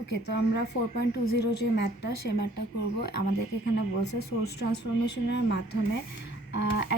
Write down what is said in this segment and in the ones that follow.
ওকে, তো আমরা 4.20 যে ম্যাথটা সেই ম্যাথটা করবো। আমাদেরকে এখানে বলছে সোর্স ট্রান্সফরমেশনের মাধ্যমে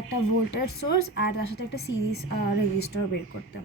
একটা ভোল্টেজ সোর্স আর তার সাথে একটা সিরিজ রেজিস্টার বের করতে।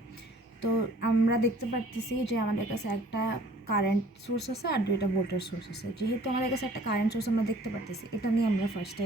তো আমরা দেখতে পারতেছি যে আমাদের কাছে একটা কারেন্ট সোর্স আছে আর দুইটা ভোল্টেজ সোর্স আছে। যেহেতু আমাদের কাছে একটা কারেন্ট সোর্স আমরা দেখতে পারতেছি, এটা নিয়ে আমরা ফার্স্টে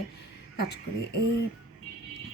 কাজ করি। এই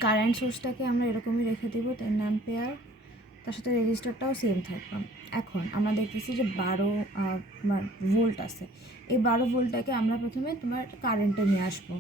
কারেন্ট সোর্সটাকে আমরা এরকমই রেখে দেবো 10 অ্যাম্পিয়ার, তার সাথে রেজিস্টারটাও সেম থাকবে। এখন আমরা দেখতেছি যে 12 ভোল্ট আছে। এই 12 ভোল্টটাকে আমরা প্রথমে তোমার কারেন্টে নিয়ে আসবো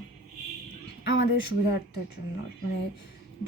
আমাদের সুবিধার্থের জন্য। মানে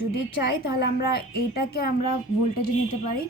যদি চাই তাহলে আমরা এইটাকে আমরা ভোল্টেজে নিতে পারি,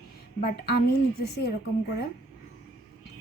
বাট আমি নিতেছি এরকম করে।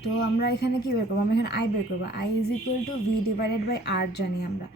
তো আমরা এখানে কী বের করবো? আমরা এখানে আই বের করবো। I is equal to V divided by R জানি আমরা।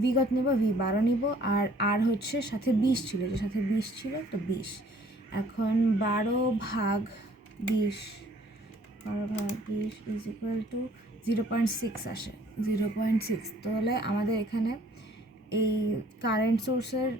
ভি কত নিব? ভি 12 নিব। আর আর হচ্ছে সাথে 20 ছিল, যে সাথে 20 ছিল, তো 20। এখন 12/20, 12/20 ইজ ইকুয়াল টু 0.6 আসে, 0.6। তাহলে আমাদের এখানে এই কারেন্ট সোর্সের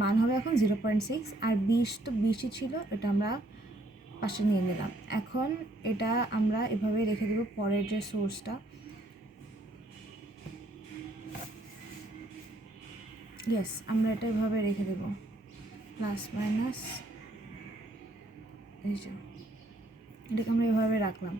মান হবে এখন 0.6, আর 20 তো 20ই ছিল, এটা আমরা পাশে নিয়ে নিলাম। এখন এটা আমরা এভাবে রেখে দেবো পরের যে সোর্সটা। ইয়েস, আমরা এটা এভাবে রেখে দেবো প্লাস মাইনাস, এই যে এটাকে আমরা এভাবে রাখলাম।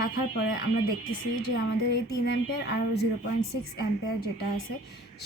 রাখার পরে আমরা দেখতেছি যে আমাদের এই 3 অ্যাম্পিয়ার আর 0.6 অ্যাম্পিয়ার যেটা আছে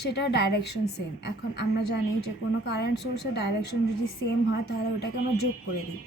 সেটা ডাইরেকশন সেম। এখন আমরা জানি যে কোনো কারেন্ট সোর্সের ডাইরেকশন যদি সেম হয় তাহলে ওটাকে আমরা যোগ করে দিই।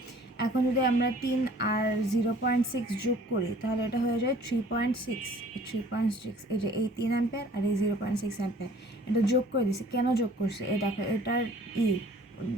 এখন যদি আমরা 3 আর 0.6 যোগ করি তাহলে এটা হয়ে যায় 3.6। 3.6, এই যে এই 3 অ্যাম্পিয়ার আর এই 0.6 অ্যাম্পিয়ার, এটা যোগ করে দিছি। কেন যোগ করছে? এই দেখো এটার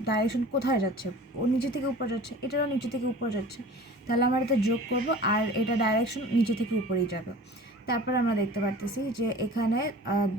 ডাইরেকশন কোথায় যাচ্ছে? ও নিচে থেকে উপরে যাচ্ছে, এটারও নিচে থেকে উপরে যাচ্ছে। তাহলে আমরা এটা যোগ করব আর এটা ডাইরেকশন নিচে থেকে উপরেই যাবে। তারপর আমরা দেখতে পারতেছি যে এখানে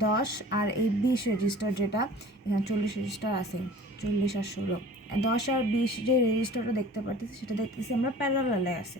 10 আর এই 20 রেজিস্টার, যেটা এখানে 40 রেজিস্টার আছে, 40 আর 16, 10 আর 20 যে রেজিস্টারটা দেখতে পারতেছি সেটা দেখতেছি আমরা প্যারালালে আছে।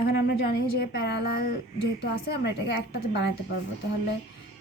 এখন আমরা জানি যে প্যারালাল যেহেতু আছে আমরা এটাকে একটাতে বানাতে পারবো। তাহলে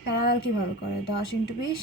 প্যারালাল কীভাবে করে? 10 × 20,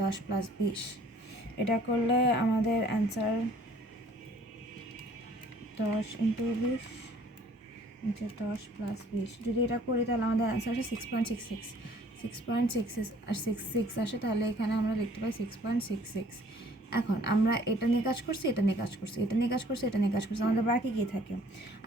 10 + 20, এটা করলে আমাদের অ্যান্সার 10 × 20 × 10 + 20। যদি এটা করি তাহলে আমাদের অ্যান্সার আসে 6.66। 6.66 আর 66 আসে, তাহলে এখানে আমরা লিখতে পাই 6.66। এখন আমরা এটা নিয়ে কাজ করছি, এটা নিয়ে কাজ করছি, এটা নিয়ে কাজ করছি, এটা নিয়ে কাজ করছি। আমাদের বাকি কী থাকে?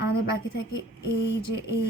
আমাদের বাকি থাকে এই যে এই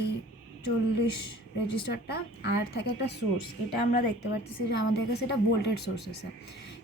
40 রেজিস্টারটা, আর থাকে একটা সোর্স। এটা আমরা দেখতে পাচ্ছি যে আমাদের কাছে এটা ভোল্টেজ সোর্স আছে,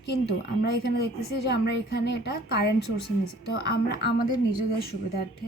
কিন্তু আমরা এখানে দেখতেছি যে আমরা এখানে এটা কারেন্ট সোর্সে নিচ্ছি। তো আমরা আমাদের নিজেদের সুবিধার্থে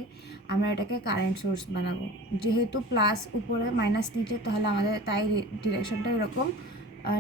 আমরা এটাকে কারেন্ট সোর্স বানাবো। যেহেতু প্লাস উপরে মাইনাস নিচে, তাহলে আমাদের তাই ডিরেকশনটা এরকম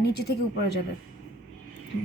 নিচে থেকে উপরে যাবে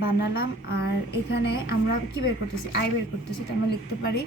বানালাম। আর এখানে আমরা কি বের করতেছি? আই বের করতেছি। তো আমরা লিখতে পারি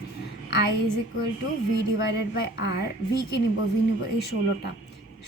I is equal to V divided by R. ভিকে নিব, ভি নিব এই 16টা,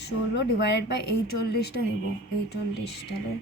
16 ডিভাইডেড বাই এই 40টা নিব, এই 40। তাহলে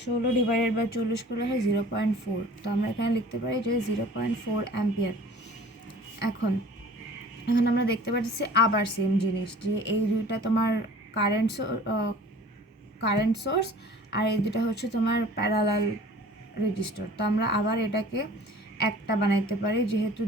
16 ডিভাইডেড বাই 40 করলে হয় 0.4। তো আমরা এখানে লিখতে পারি যে 0.4 অ্যাম্পিয়ার। এখন আমরা দেখতে পাচ্ছি আবার সেম জিনিস, যে এই দুইটা তোমার কারেন্ট সোর্স আর এই দুটা হচ্ছে তোমার প্যারালাল রেজিস্টার। তো আমরা আবার এটাকে একটা বানাইতে পারি, যেহেতু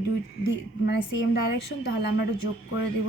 মানে সেম ডাইরেকশন, তাহলে আমরা এটা যোগ করে দিব।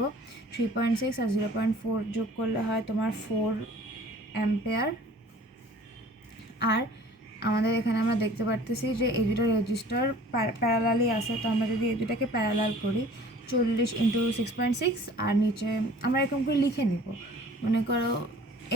3.6 আর 0.4 যোগ করলে হয় তোমার 4 অ্যাম্পিয়ার। আর আমাদের এখানে আমরা দেখতে পারতেছি যে এই দুটো রেজিস্টার প্যারালালি আছে। তো আমরা যদি এই দুটাকে প্যারালাল করি, 40 × 6.6, আর নিচে আমরা এরকম করে লিখে নিব। মনে করো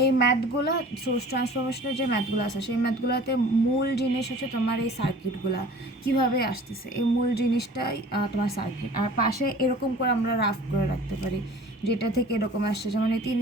এই ম্যাথগুলো, সোর্স ট্রান্সফরমেশনের যে ম্যাথগুলো আছে সেই ম্যাথগুলোতে মূল জিনিস হচ্ছে তোমার এই সার্কিটগুলো কীভাবে আসতেছে, এই মূল জিনিসটাই তোমার সার্কিট। আর পাশে এরকম করে আমরা রাফ করে রাখতে পারি যেটা থেকে এরকম আসছে, যেমন এই 3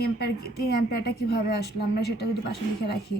অ্যাম্পিয়ারটা কীভাবে আসলো আমরা সেটা যদি পাশে লিখে রাখি।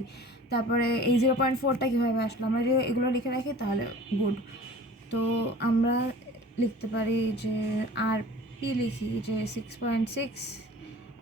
তারপরে এই 0.4টা কীভাবে আসলো আমরা যদি এগুলো লিখে রাখি তাহলে গুড। তো আমরা লিখতে পারি যে আর পি লিখি যে 6.66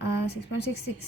× 40,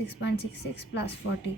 6.66 + 40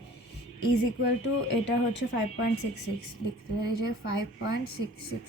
ইজ ইকুয়াল টু, এটা হচ্ছে 5.66। লিখতে পারি যে 5.66।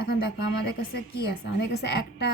এখন দেখো আমাদের কাছে কী আছে? আমাদের কাছে একটা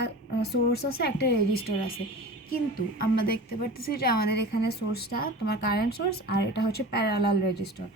সোর্স আছে, একটা রেজিস্টার আছে, কিন্তু আমরা দেখতে পারতেছি যে আমাদের এখানে সোর্সটা তোমার কারেন্ট সোর্স আর এটা হচ্ছে প্যারালাল রেজিস্টার।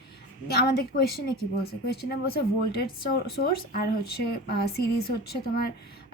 আমাদের কোয়েশ্চেনে কী বলছে? কোয়েশ্চেনে বলছে ভোল্টেজ সোর্স আর হচ্ছে সিরিজ হচ্ছে তোমার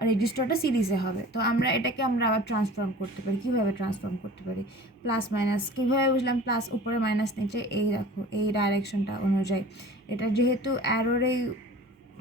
রেজিস্টারটা সিরিজে হবে। তো আমরা এটাকে আমরা আবার ট্রান্সফর্ম করতে পারি। কীভাবে ট্রান্সফর্ম করতে পারি? প্লাস মাইনাস কীভাবে বুঝলাম? প্লাস উপরে মাইনাস নিচে, এই দেখো এই ডাইরেকশনটা অনুযায়ী। এটা যেহেতু অ্যারোর এই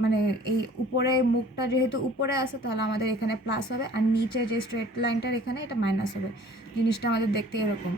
মানে এই উপরে মুখটা যেহেতু উপরে আসে, তাহলে আমাদের এখানে প্লাস হবে, আর নিচে যে স্ট্রেট লাইনটার এখানে এটা মাইনাস হবে। জিনিসটা আমাদের দেখতে এরকম।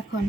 এখন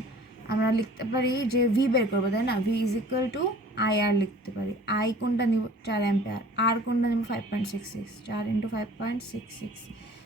আমরা লিখতে পারি যে ভি বের করবো, তাই না? V is equal to I R লিখতে পারি। আই কোনটা নিব? 4 অ্যাম্পিয়ার। আর কোনটা নিব? 5.66। 4 × 5.66।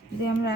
যদি আমরা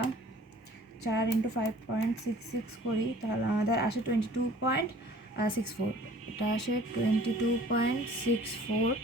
4 × 5.66 করি, তাহলে আমাদের আসে 22.64। এটা আসে 22.64।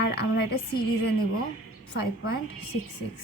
আর আমরা এটা সিরিজে নেব 5.66।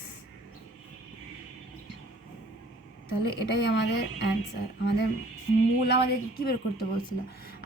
তাহলে এটাই আমাদের অ্যান্সার। আমাদেরকে কী বের করতে বলছিল?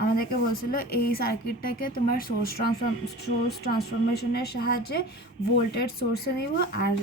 আমাদেরকে বলছিল এই সার্কিটটাকে তোমার সোর্স ট্রান্সফরমেশনের সাহায্যে ভোল্টেজ সোর্সে নিব আর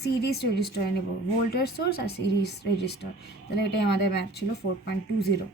সিরিজ রেজিস্টারে নেব। ভোল্টেজ সোর্স আর সিরিজ রেজিস্টার। তাহলে এটাই আমাদের ম্যাথ ছিল 4.20।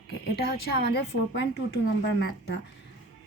ওকে, এটা হচ্ছে আমাদের 4.22 নম্বর ম্যাথটা।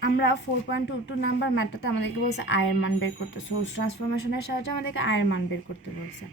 আমরা 4.22 নাম্বার ম্যাথটাতে আমাদেরকে বলছে আয়ের মান বের করতে। সোর্স ট্রান্সফরমেশনের সাহায্যে আমাদেরকে আয়ের মান বের করতে বলছে।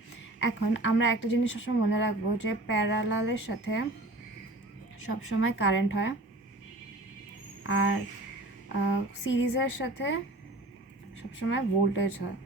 এখন আমরা একটা জিনিস সবসময় মনে রাখবো যে প্যারালালের সাথে সবসময় কারেন্ট হয়, আর সিরিজের সাথে সবসময় ভোল্টেজ হয়।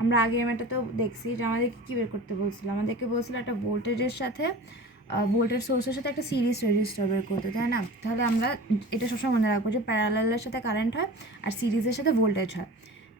আমরা আগের ম্যাথটাতেও দেখছি যে আমাদেরকে কী বের করতে বলছিল। আমাদেরকে বলছিল একটা ভোল্টেজের সাথে ভোল্টেজ সোর্সের সাথে একটা সিরিজ রেজিস্টার বের করতে, তাই না? তাহলে আমরা এটা সবসময় মনে রাখবো যে প্যারালালের সাথে কারেন্ট হয় আর সিরিজের সাথে ভোল্টেজ হয়।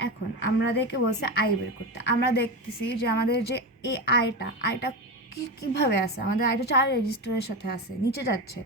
এখন আমাদেরকে বলছে আই বের করতে। আমরা দেখতেছি যে আমাদের যে এই আইটা কীভাবে আসে? আমাদের আইটা 4 রেজিস্টারের সাথে আসে, নিচে যাচ্ছে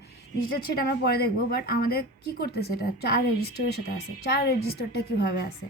এটা আমরা পরে দেখবো। বাট আমাদের কী করতেছে? এটা 4 রেজিস্টারের সাথে আসে। 4 রেজিস্টারটা কীভাবে আসে?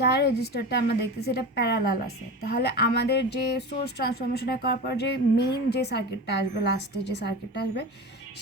4 রেজিস্টারটা আমরা দেখতেছি এটা প্যারালাল আছে। তাহলে আমাদের যে সোর্স ট্রান্সফরমেশনে করার পর যে মেইন যে সার্কিটটা আসবে, লাস্টে যে সার্কিটটা আসবে,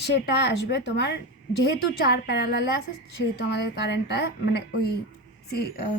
সেটা আসবে তোমার, যেহেতু 4 প্যারালালে আছে সেহেতু আমাদের কারেন্টটা মানে ওই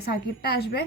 সার্কিটটা আসবে,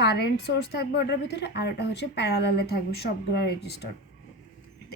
কারেন্ট সোর্স থাকবে ওটার ভিতরে, আর ওটা হচ্ছে প্যারালালে থাকবে সবগুলো রেজিস্টার।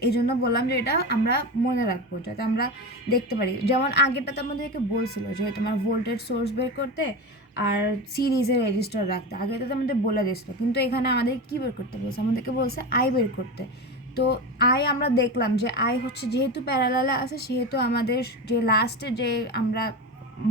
এই জন্য বললাম যে এটা আমরা মনে রাখবো যাতে আমরা দেখতে পারি। যেমন আগেরটাতে আমাদেরকে বলছিল যে তোমার ভোল্টেজ সোর্স বের করতে আর সিরিজে রেজিস্টার রাখতে, আগেটাতে আমাদের বলে দিয়েছিল। কিন্তু এখানে আমাদের কী বের করতে বলছে? আমাদেরকে বলছে আই বের করতে। তো আই আমরা দেখলাম যে আই হচ্ছে যেহেতু প্যারালালে আছে, সেহেতু আমাদের যে লাস্টে যে আমরা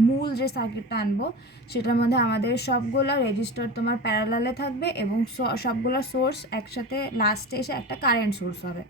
মূল যে সার্কিটটা আনবো, সেটার মধ্যে আমাদের সবগুলো রেজিস্টার তোমার প্যারালালে থাকবে এবং সবগুলো সোর্স একসাথে লাস্টে এসে একটা কারেন্ট সোর্স হবে।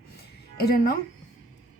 এজন্য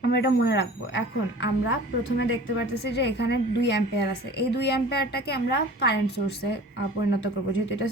আমরা এটা মনে রাখবো। এখন আমরা প্রথমে দেখতে পারতেছি যে এখানে 2 অ্যাম্পিয়ার আছে। এই 2 অ্যাম্পিয়ারটাকে আমরা কারেন্ট সোর্সে পরিণত করবো। যেহেতু এটা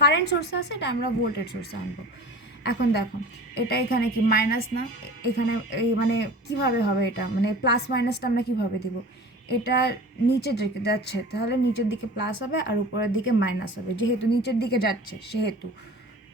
কারেন্ট সোর্সে আছে, এটা আমরা ভোল্টেজ সোর্সে আনবো। এখন দেখো এটা এখানে কি মাইনাস না? এখানে এই মানে কীভাবে হবে এটা? মানে প্লাস মাইনাসটা আমরা কীভাবে দিব? এটা নিচের দিকে যাচ্ছে, তাহলে নিচের দিকে প্লাস হবে আর উপরের দিকে মাইনাস হবে, যেহেতু নিচের দিকে যাচ্ছে সেহেতু।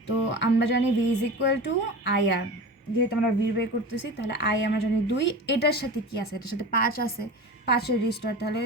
তো আমরা জানি V is equal to I R. যেহেতু আমরা ভি বের করতেছি, তাহলে আই আমরা জানি 2। এটার সাথে কি আছে? এটার সাথে 5 আছে, 5 রেজিস্টার, তাহলে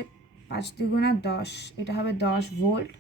5 × 10, এটা হবে 10 ভোল্ট।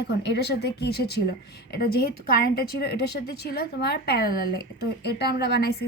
এখন এটার সাথে কিসে ছিল? এটা যেহেতু কারেন্টে ছিল, এটার সাথে ছিল তোমার প্যারালালে। তো এটা আমরা বানাইছি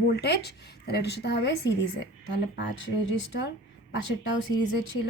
ভোল্টেজ, তাহলে এটার সাথে হবে সিরিজে। তাহলে 5 রেজিস্টার, পাশেরটাও সিরিজে ছিল।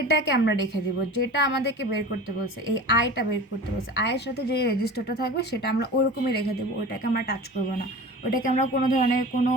এটাকে আমরা রেখে দেবো, যেটা আমাদেরকে বের করতে বলছে, এই আইটা বের করতে বলছে। আয়ের সাথে যে রেজিস্টারটা থাকবে সেটা আমরা ওরকমই রেখে দেবো, ওইটাকে আমরা টাচ করবো না। ওইটাকে আমরা কোনো ধরনের কোনো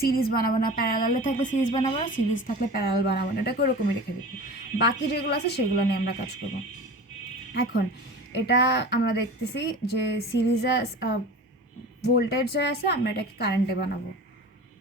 সিরিজ বানাবো না। প্যারালালে থাকলে সিরিজ বানাবো না, সিরিজ থাকলে প্যারালাল বানাবো না, এটাকে ওরকমই রেখে দেবো। বাকি যেগুলো আছে সেগুলো নিয়ে আমরা কাজ করবো। এখন এটা আমরা দেখতেছি যে সিরিজে ভোল্টেজ আছে, আমরা এটাকে কারেন্টে বানাবো।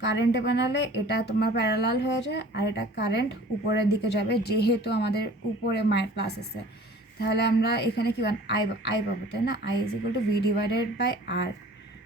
কারেন্টে বানালে এটা তোমার প্যারালাল হয়ে যায়, আর এটা কারেন্ট উপরের দিকে যাবে, যেহেতু আমাদের উপরে প্লাস আছে। তাহলে আমরা এখানে কি আই পাবো, তাই না? I is equal to V divided by R.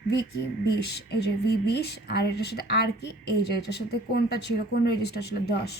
V কি? 20। এই যে ভি 20, আর এটার সাথে আর কি? এই যে এটার সাথে কোনটা ছিল, কোন রেজিস্টার ছিল? 10।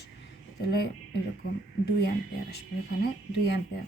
তাহলে এরকম 2 অ্যাম্পিয়ার আসবে, এখানে 2 অ্যাম্পিয়ার।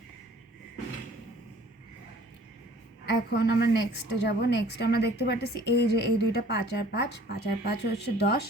এখন আমরা নেক্সটে যাব। নেক্সটে আমরা দেখতে পারতেছি এই যে এই দুইটা 5 আর 5, 5 আর 5 হচ্ছে 10,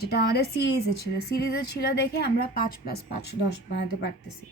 যেটা আমাদের সিরিজে ছিল দেখে আমরা 5 + 5 10 বানাতে পারতেছি।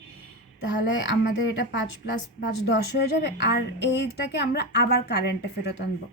তাহলে আমাদের এটা 5 + 5 10 হয়ে যাবে, আর এইটাকে আমরা আবার কারেন্টে ফেরত আনবো।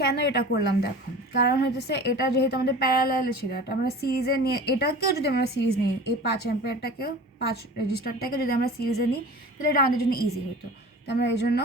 কেন এটা করলাম দেখো, কারণ হচ্ছে এটা যেহেতু আমাদের প্যারালালে ছিল, এটা আমরা সিরিজে নিয়ে, এটাকেও যদি আমরা সিরিজ নিই, এই 5 অ্যাম্পিয়ারটাকেও 5 রেজিস্টারটাকে যদি আমরা সিরিজে নিই তাহলে এটা আমাদের জন্য ইজি হতো। তো আমরা এই জন্য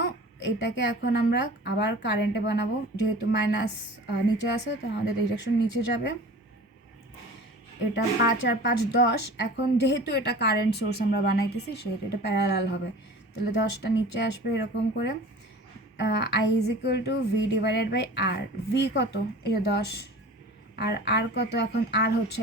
এটাকে এখন আমরা আবার কারেন্টে বানাবো, যেহেতু মাইনাস নিচে আছে তো আমাদের ডিরেকশন নিচে যাবে। এটা 5 আর 5 10, এখন যেহেতু এটা কারেন্ট সোর্স আমরা বানাইতেছি সেহেতু এটা প্যারালাল হবে, তাহলে 10টা নিচে আসবে এরকম করে। I is equal to V divided by R. V কত, এটা 10, আর আর কত, এখন আর হচ্ছে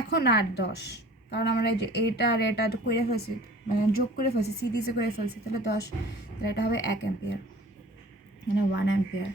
এখন আর 10, কারণ আমরা এই যে এইটা আর এটা করে ফেলছি, মানে যোগ করে ফেলছি, সিরিজে করে ফেলছি, তাহলে 10, তাহলে এটা হবে 1 অ্যাম্পিয়ার, মানে 1 অ্যাম্পিয়ার।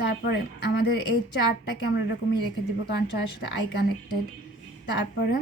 তারপরে আমাদের এই চারটাকে আমরা এরকমই রেখে দিব, কারণ চারের সাথে আই কানেক্টেড। তারপরে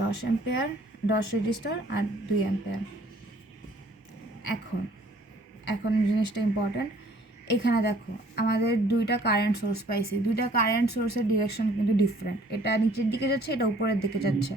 10 অ্যাম্পিয়ার, 10 রেজিস্টার আর 2 অ্যাম্পিয়ার। এখন জিনিসটা ইম্পর্ট্যান্ট, এখানে দেখো আমাদের দুইটা কারেন্ট সোর্স পাইছি, দুইটা কারেন্ট সোর্সের ডিরেকশন কিন্তু ডিফারেন্ট, এটা নিচের দিকে যাচ্ছে, এটা উপরের দিকে যাচ্ছে।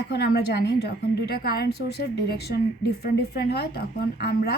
এখন আমরা জানি যখন দুইটা কারেন্ট সোর্সের ডিরেকশন ডিফারেন্ট হয় তখন আমরা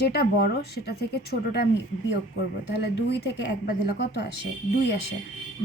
যেটা বড় সেটা থেকে ছোটোটা বিয়োগ করব, তাহলে 2 থেকে 1 বাদ দিলে কত আসে, 2 আসে,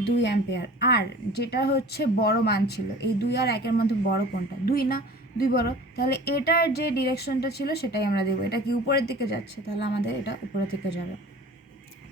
2 অ্যাম্পিয়ার। আর যেটা হচ্ছে বড় মান ছিল, এই 2 আর 1-এর মধ্যে বড় কোনটা, 2 না, 2 বড়, তাহলে এটার যে ডিরেকশনটা ছিল সেটাই আমরা দেবো। এটা কি উপরের দিকে যাচ্ছে, তাহলে আমাদের এটা উপরের দিকে যাবে।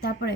তারপরে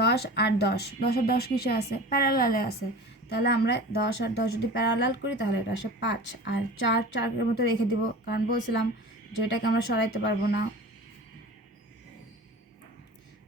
10 আর 10, 10 আর 10 কিসে আছে, প্যারালালে আছে, তাহলে আমরা 10 আর 10 যদি প্যারালাল করি তাহলে এটা আসে 5, আর 4 মতো রেখে দিব, কারণ বলছিলাম যে এটাকে আমরা সরাইতে পারবো না।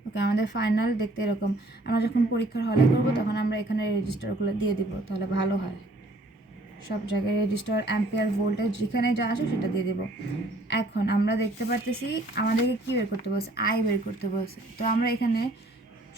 ওকে, আমাদের ফাইনাল দেখতে এরকম, আমরা যখন পরীক্ষার হলে করবো তখন আমরা এখানে রেজিস্টারগুলো দিয়ে দিব, তাহলে ভালো হয়, সব জায়গায় রেজিস্টার, অ্যাম্পিয়ার, ভোল্টেজ যেখানে যা আসে সেটা দিয়ে দেবো। এখন আমরা দেখতে পারতেছি আমাদেরকে কী বের করতে বলছে, আই বের করতে বলছে। তো আমরা এখানে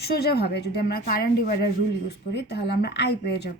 সোজাভাবে যদি আমরা কারেন্ট ডিভাইডার রুল ইউজ করি তাহলে আমরা আই পেয়ে যাব।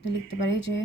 তো লিখতে পারি যে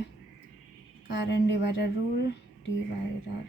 কারেন্ট ডিভাইডার রুল ডিভাইডার,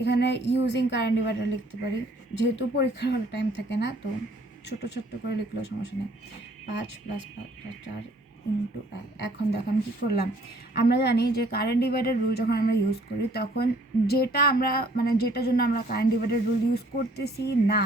এখানে ইউজিং কারেন্ট ডিভাইডার লিখতে পারি, যেহেতু পরীক্ষার হলে টাইম থাকে না তো ছোট করে লিখলেও সমস্যা নেই। 5 + 5 + 4 × 1। এখন দেখো আমি কী করলাম, আমরা জানি যে কারেন্ট ডিভাইডার রুল যখন আমরা ইউজ করি তখন যেটা আমরা মানে যেটার জন্য আমরা কারেন্ট ডিভাইডার রুল ইউজ করতেছি না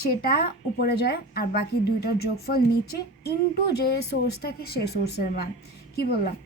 সেটা উপরে যায়, আর বাকি দুইটার যোগফল নিচে ইনটু যে সোর্স থাকে সেই সোর্সের মান। কি বললাম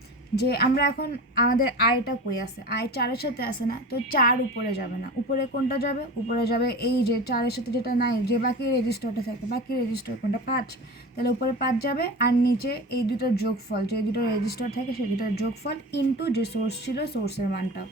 যে আমরা এখন আমাদের আয়টা কই আছে, আয় 4-এর সাথে আসে না, তো 4 উপরে যাবে না, উপরে কোনটা যাবে, উপরে যাবে এই যে 4-এর সাথে যেটা নাই, যে বাকি রেজিস্টারটা থাকে, বাকি রেজিস্টার কোনটা, 5, তাহলে উপরে 5 যাবে, আর নিচে এই দুটোর যোগফল, যে দুটো রেজিস্টার থাকে সেই দুটোর যোগফল ইনটু যে সোর্স ছিল সোর্সের মানটা।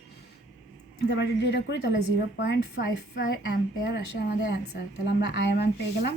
তারপরে যদি এটা করি তাহলে 0.55 অ্যাম্পিয়ার আসে আমাদের অ্যান্সার। তাহলে আমরা আয়ের মান পেয়ে গেলাম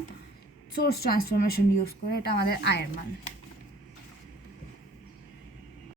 সোর্স ট্রান্সফরমেশন ইউজ করে, এটা আমাদের আয়ের মান।